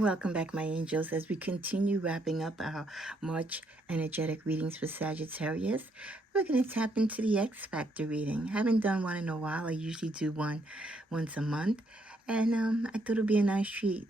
Welcome back, my angels, as we continue wrapping up our March energetic readings for Sagittarius. We're going to tap into the X Factor reading. Haven't done one in a while. I usually do one once a month, and I thought it'd be a nice treat.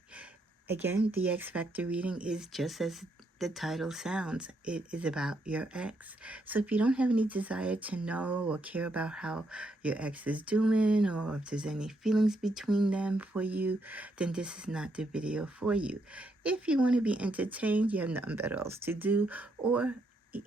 Again, the X Factor reading is just as the title sounds. It is about your ex. So if you don't have any desire to know or care about how your ex is doing, or if there's any feelings between them for you, then this is not the video for you. If you want to be entertained, you have nothing better else to do, or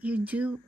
you do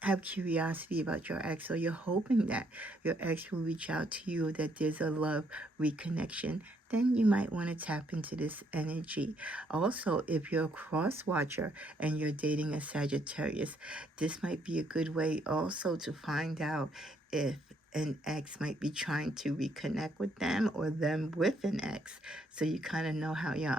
have curiosity about your ex, or you're hoping that your ex will reach out to you, or that there's a love reconnection, then you might want to tap into this energy. Also, if you're a cross watcher and you're dating a Sagittarius, this might be a good way also to find out if an ex might be trying to reconnect with them, or them with an ex, so you kind of know how your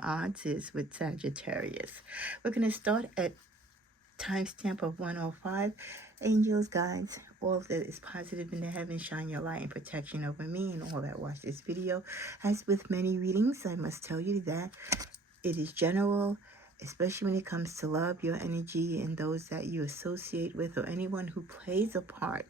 odds is with Sagittarius. We're going to start at timestamp of 105. Angels, guides, all that is positive in the heavens, shine your light and protection over me and all that watch this video. As with many readings, I must tell you that it is general, especially when it comes to love, your energy, and those that you associate with, or anyone who plays a part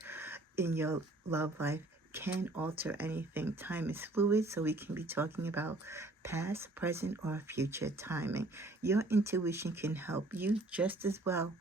in your love life can alter anything. Time is fluid, so we can be talking about past, present, or future timing. Your intuition can help you just as well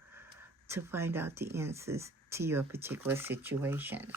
to find out the answers to your particular situation.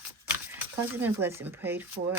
Cards have been blessed and prayed for,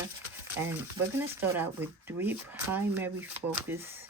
and we're going to start out with 3 primary focus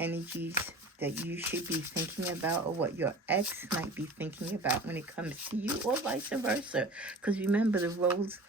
energies that you should be thinking about, or what your ex might be thinking about when it comes to you, or vice versa. Because remember, the roles,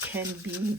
can be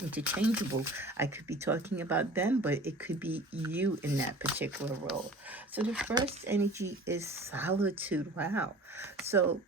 interchangeable. I could be talking about them, but it could be you in that particular role. So the first energy is solitude. Wow. So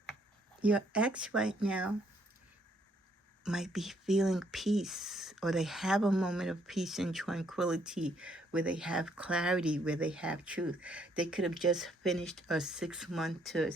your ex right now might be feeling peace, or they have a moment of peace and tranquility, where they have clarity, where they have truth. They could have just finished a 6-month to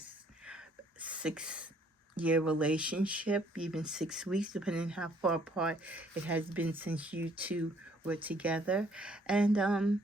6-year relationship, even 6 weeks, depending on how far apart it has been since you two were together. And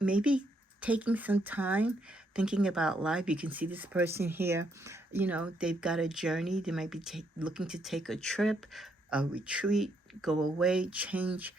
maybe taking some time thinking about life. You can see this person here, they've got a journey. They might be looking to take a trip, a retreat, go away, change,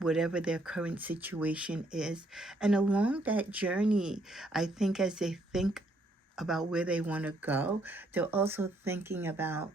whatever their current situation is. And along that journey, I think as they think about where they want to go, they're also thinking about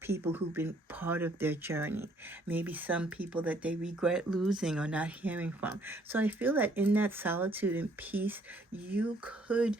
people who've been part of their journey. Maybe some people that they regret losing or not hearing from. So I feel that in that solitude and peace, you could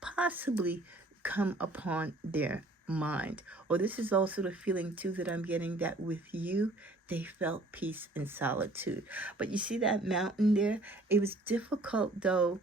possibly come upon their mind. Or this is also the feeling too that I'm getting, that with you, they felt peace and solitude. But you see that mountain there? It was difficult though,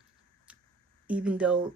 even though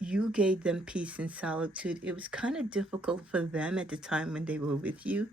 you gave them peace and solitude, it was kind of difficult for them at the time when they were with you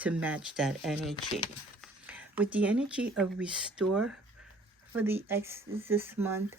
to match that energy. With the energy of restore for the exes this month,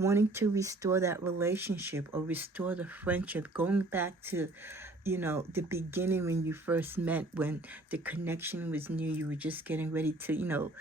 wanting to restore that relationship or restore the friendship, going back to, the beginning when you first met, when the connection was new, you were just getting ready to,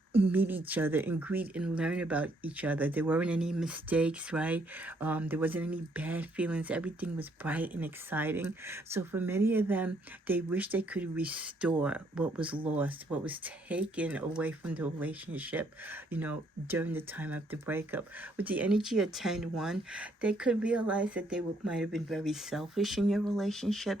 meet each other and greet and learn about each other. There weren't any mistakes, right? There wasn't any bad feelings. Everything was bright and exciting. So for many of them, they wish they could restore what was lost, what was taken away from the relationship, during the time of the breakup. With the energy of 10-1, they could realize that they might have been very selfish in your relationship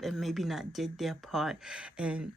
and maybe not did their part, and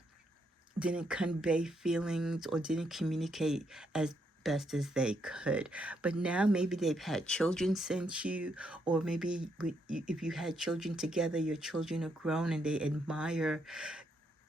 didn't convey feelings or didn't communicate as best as they could. But now maybe they've had children since you, or maybe if you had children together, your children are grown and they admire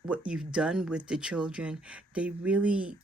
what you've done with the children. They really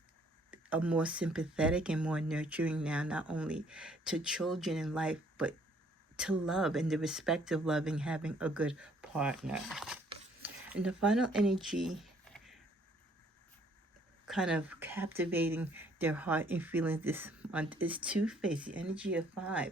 are more sympathetic and more nurturing now, not only to children in life, but to love and the respect of loving, having a good partner. And the final energy, kind of captivating their heart and feelings this month, is Two-Face, the energy of 5.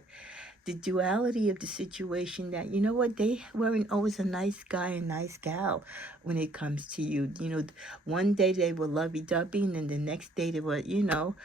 the duality of the situation that, you know what, they weren't always a nice guy and nice gal when it comes to you. You know, one day they were lovey-dovey, and then the next day they were, you know,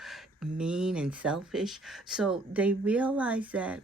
mean and selfish. So they realized that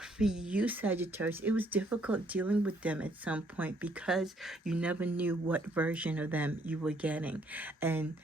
for you, Sagittarius, it was difficult dealing with them at some point because you never knew what version of them you were getting. And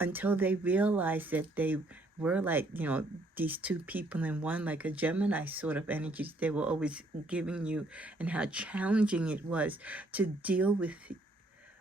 until they realized that they were like, you know, these two people in one, like a Gemini sort of energies they were always giving you, and how challenging it was to deal with,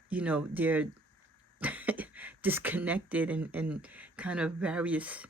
you know, their disconnected and kind of various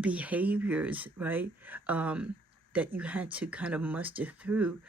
behaviors, right? That you had to kind of muster through.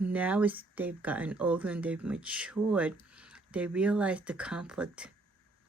Now, as they've gotten older and they've matured, they realize the conflict,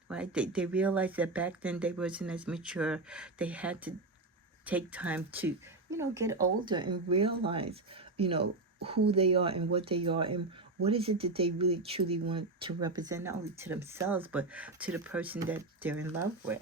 right? They realized that back then they wasn't as mature. They had to take time to, you know, get older and realize, you know, who they are and what they are and what is it that they really truly want to represent, not only to themselves, but to the person that they're in love with.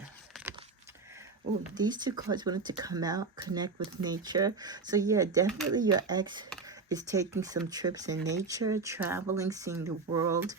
Oh, these two cards wanted to come out, connect with nature. So yeah, definitely your ex is taking some trips in nature, traveling, seeing the world,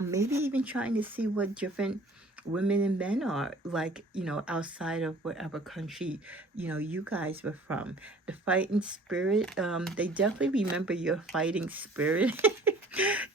maybe even trying to see what different women and men are like, you know, outside of whatever country, you know, you guys were from. The fighting spirit, they definitely remember your fighting spirit.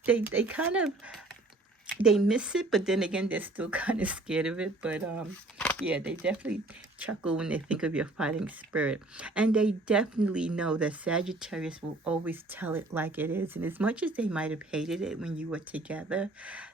They kind of, they miss it, but then again, they're still kind of scared of it. But yeah, they definitely chuckle when they think of your fighting spirit. And they definitely know that Sagittarius will always tell it like it is. And as much as they might have hated it when you were together,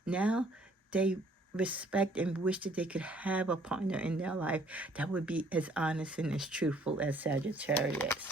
now they respect and wish that they could have a partner in their life that would be as honest and as truthful as Sagittarius.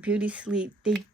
Beauty sleep, they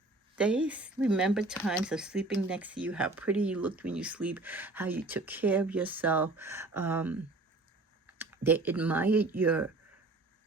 remember times of sleeping next to you, how pretty you looked when you sleep, how you took care of yourself. They admired your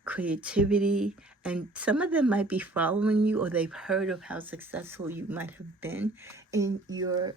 creativity, and some of them might be following you, or they've heard of how successful you might have been in your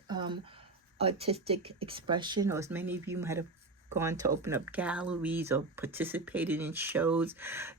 artistic expression, or as many of you might have gone to open up galleries or participated in shows.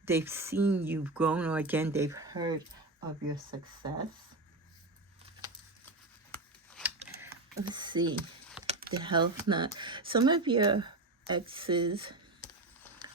They've seen you've grown, or again, they've heard of your success. Let's see, the health nut. Some of your exes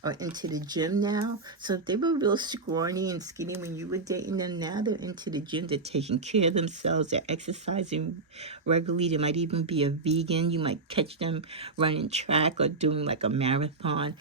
are into the gym now. So if they were real scrawny and skinny when you were dating them, now they're into the gym. They're taking care of themselves. They're exercising regularly. They might even be a vegan. You might catch them running track or doing like a marathon.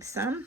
Some,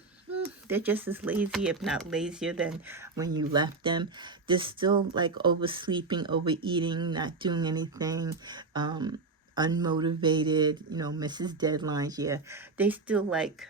they're just as lazy, if not lazier, than when you left them. They're still like oversleeping, overeating, not doing anything, unmotivated, you know, misses deadlines. Yeah, they still like,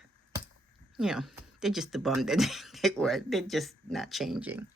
you know, they're just the bum that they were. They're just not changing.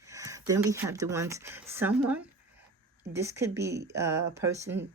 Then we have the ones, someone, this could be a person,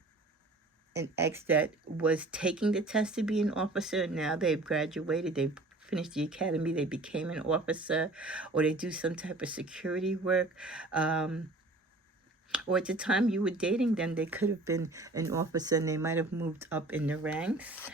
an ex that was taking the test to be an officer. Now they've graduated, they've finished the academy, they became an officer, or they do some type of security work. Or at the time you were dating them, they could have been an officer and they might have moved up in the ranks.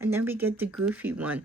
And then we get the goofy one.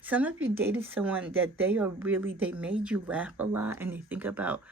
Some of you dated someone that they made you laugh a lot, and they think about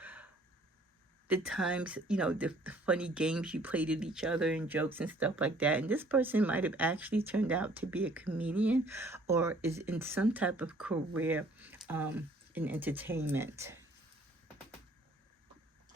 the times, you know, the funny games you played at each other and jokes and stuff like that. And this person might have actually turned out to be a comedian or is in some type of career in entertainment.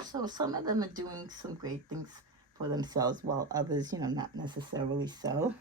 So some of them are doing some great things for themselves, while others, you know, not necessarily so.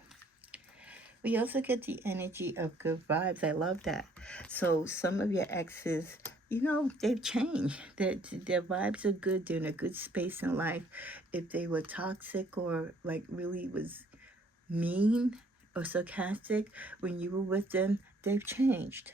We also get the energy of good vibes. I love that. So some of your exes, you know, they've changed. Their vibes are good. They're in a good space in life. If they were toxic or like really was mean or sarcastic when you were with them, they've changed.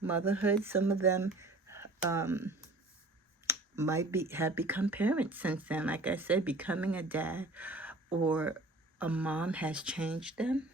Motherhood, some of them have become parents since then. Like I said, becoming a dad or a mom has changed them.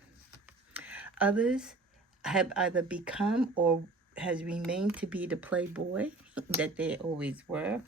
Others have either become or has remained to be the playboy that they always were.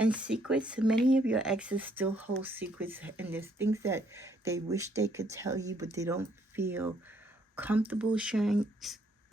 And secrets, many of your exes still hold secrets, and there's things that they wish they could tell you, but they don't feel comfortable sharing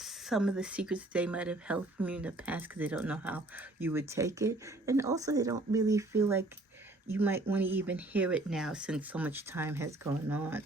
some of the secrets they might have held from you in the past because they don't know how you would take it. And also, they don't really feel like you might want to even hear it now since so much time has gone on.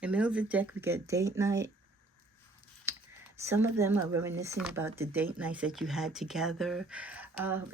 In the middle of the deck, we get date night. Some of them are reminiscing about the date nights that you had together.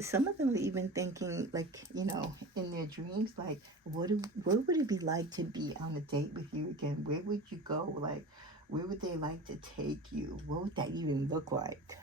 Some of them are even thinking, like, you know, in their dreams, like, what would it be like to be on a date with you again? Where would you go? Like, where would they like to take you? What would that even look like?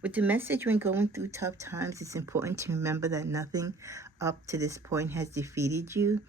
With the message, when going through tough times, it's important to remember that nothing up to this point has defeated you.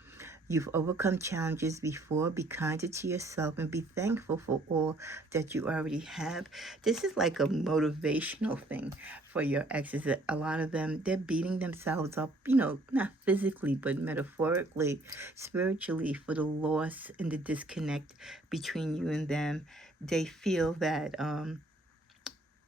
You've overcome challenges before. Be kinder to yourself and be thankful for all that you already have. This is like a motivational thing for your exes. A lot of them, they're beating themselves up, you know, not physically, but metaphorically, spiritually, for the loss and the disconnect between you and them. They feel that,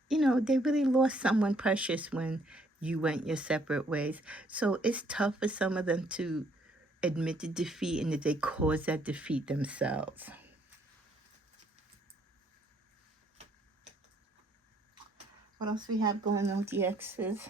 you know, they really lost someone precious when you went your separate ways. So it's tough for some of them to admit the defeat and that they caused that defeat themselves. What else we have going on with the exes?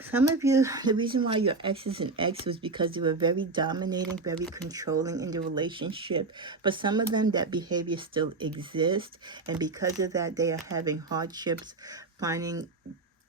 Some of you, the reason why your ex is an ex was because they were very dominating, very controlling in the relationship. But some of them, that behavior still exists. And because of that, they are having hardships finding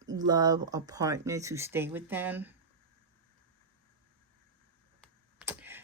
love or partners who stay with them.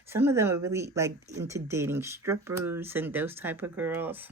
Some of them are really like into dating strippers and those type of girls.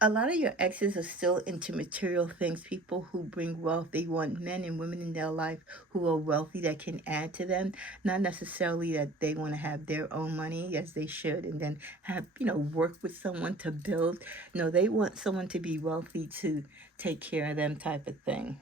A lot of your exes are still into material things, people who bring wealth. They want men and women in their life who are wealthy that can add to them. Not necessarily that they want to have their own money, as they should, and then have, you know, work with someone to build. No, they want someone to be wealthy to take care of them, type of thing.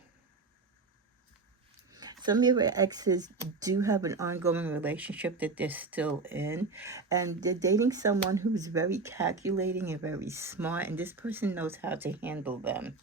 Some of your exes do have an ongoing relationship that they're still in, and they're dating someone who's very calculating and very smart, and this person knows how to handle them.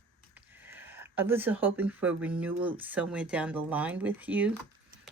Others are hoping for a renewal somewhere down the line with you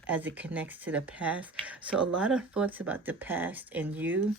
as it connects to the past. So a lot of thoughts about the past and you.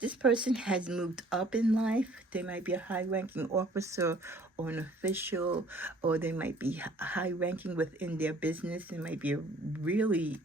This person has moved up in life. They might be a high-ranking officer or an official, or they might be high-ranking within their business. They might be a really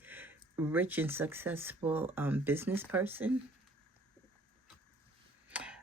rich and successful business person.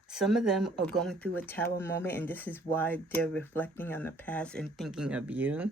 Some of them are going through a tower moment, and this is why they're reflecting on the past and thinking of you.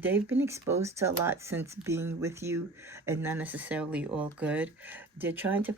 They've been exposed to a lot since being with you, and not necessarily all good. They're trying to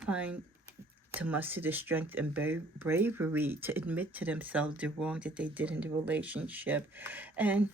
muster the strength and bravery to admit to themselves the wrong that they did in the relationship. And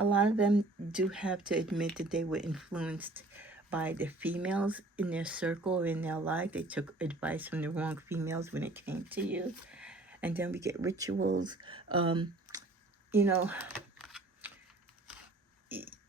a lot of them do have to admit that they were influenced by the females in their circle or in their life. They took advice from the wrong females when it came to you. And then we get rituals. You know,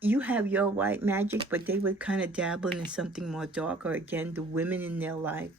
you have your white magic, but they were kind of dabbling in something more dark. Or again, the women in their life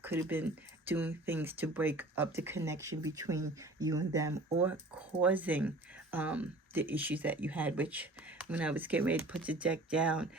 could have been doing things to break up the connection between you and them, or causing the issues that you had, which when I was getting ready to put the deck down,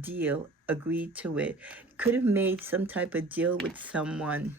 deal, agreed to it. Could have made some type of deal with someone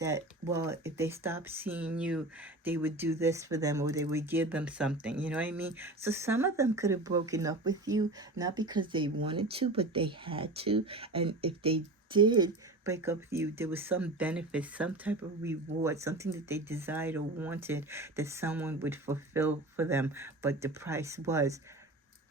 that, well, if they stopped seeing you, they would do this for them, or they would give them something, you know what I mean? So some of them could have broken up with you, not because they wanted to, but they had to. And if they did break up with you, there was some benefit, some type of reward, something that they desired or wanted that someone would fulfill for them, but the price was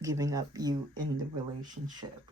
giving up you in the relationship.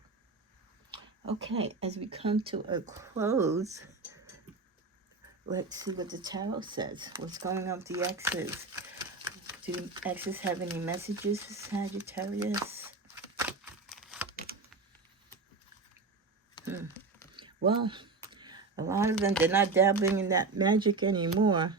Okay, as we come to a close, let's see what the tarot says. What's going on with the exes? Do the exes have any messages for Sagittarius? Well, a lot of them, they're not dabbling in that magic anymore.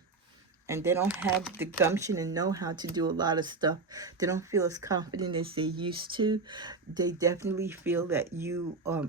And they don't have the gumption and know how to do a lot of stuff. They don't feel as confident as they used to. They definitely feel that you are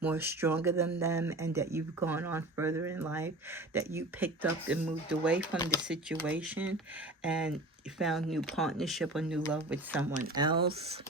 more stronger than them, and that you've gone on further in life, that you picked up and moved away from the situation and found new partnership or new love with someone else.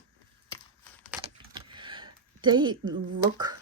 They look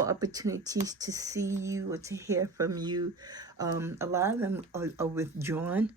for opportunities to see you or to hear from you. A lot of them are withdrawn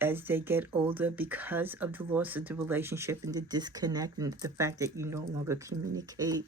as they get older because of the loss of the relationship and the disconnect and the fact that you no longer communicate.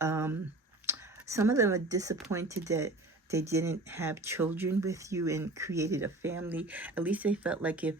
Some of them are disappointed that they didn't have children with you and created a family. At least they felt like if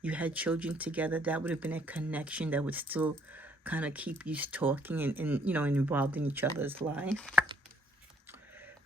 you had children together, that would have been a connection that would still kind of keep you talking and involved in each other's life.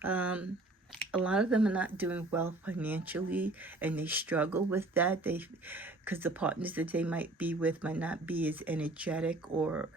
A lot of them are not doing well financially, and they struggle with that. Because the partners that they might be with might not be as energetic or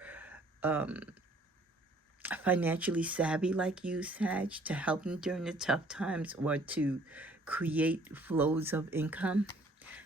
financially savvy like you, Sag, to help them during the tough times or to create flows of income.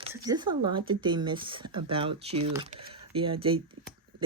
So there's a lot that they miss about you. Yeah, they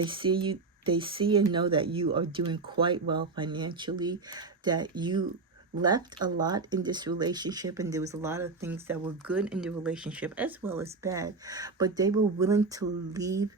see you, they see and know that you are doing quite well financially, that you left a lot in this relationship, and there was a lot of things that were good in the relationship as well as bad, but they were willing to leave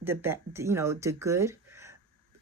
the bad, the good,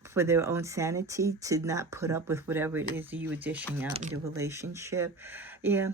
for their own sanity, to not put up with whatever it is that you were dishing out in the relationship. Yeah,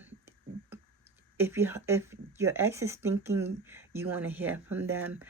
if your ex is thinking you want to hear from them,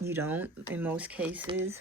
you don't in most cases.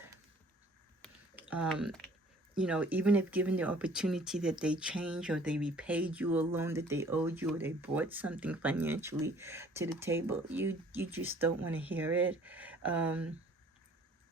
Even if given the opportunity that they change or they repaid you a loan that they owed you or they brought something financially to the table, you just don't want to hear it.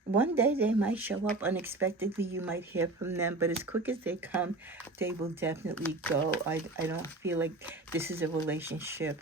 One day they might show up unexpectedly. You might hear from them, but as quick as they come, they will definitely go. I don't feel like this is a relationship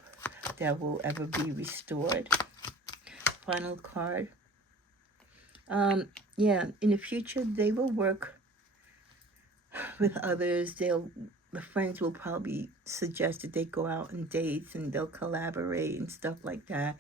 that will ever be restored. Final card. Yeah, in the future, they will work with others. The friends will probably suggest that they go out on dates and they'll collaborate and stuff like that.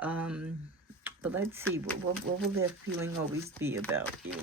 But let's see, what will their feeling always be about you?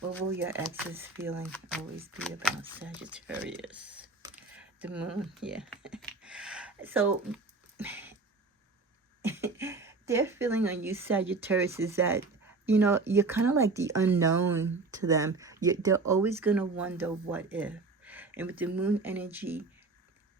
What will your ex's feeling always be about Sagittarius? The moon, yeah. So their feeling on you, Sagittarius, is that you're kind of like the unknown to them. They're always going to wonder what if. And with the moon energy,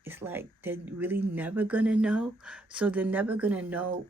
it's like they're really never going to know. So they're never going to know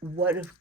what if,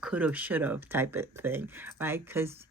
could have, should have type of thing, right? Because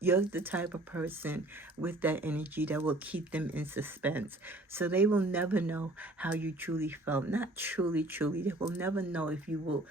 you're the type of person with that energy that will keep them in suspense. So they will never know how you truly felt. Not truly. They will never know if you will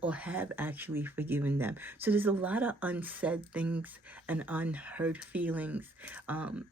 or have actually forgiven them. So there's a lot of unsaid things and unheard feelings, and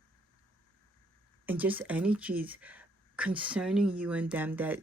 just energies concerning you and them that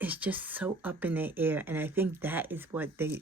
is just so up in the air. And I think that is what they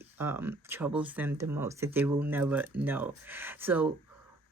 troubles them the most, that they will never know. So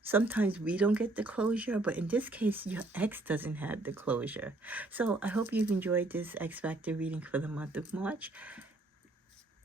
sometimes we don't get the closure, but in this case, your ex doesn't have the closure. So I hope you've enjoyed this X Factor reading for the month of March.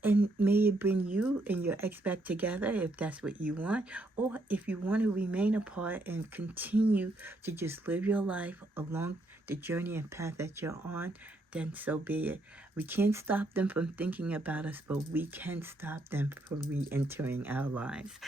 And may it bring you and your ex back together if that's what you want. Or if you want to remain apart and continue to just live your life along the journey and path that you're on, then so be it. We can't stop them from thinking about us, but we can stop them from re-entering our lives.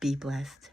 Be blessed.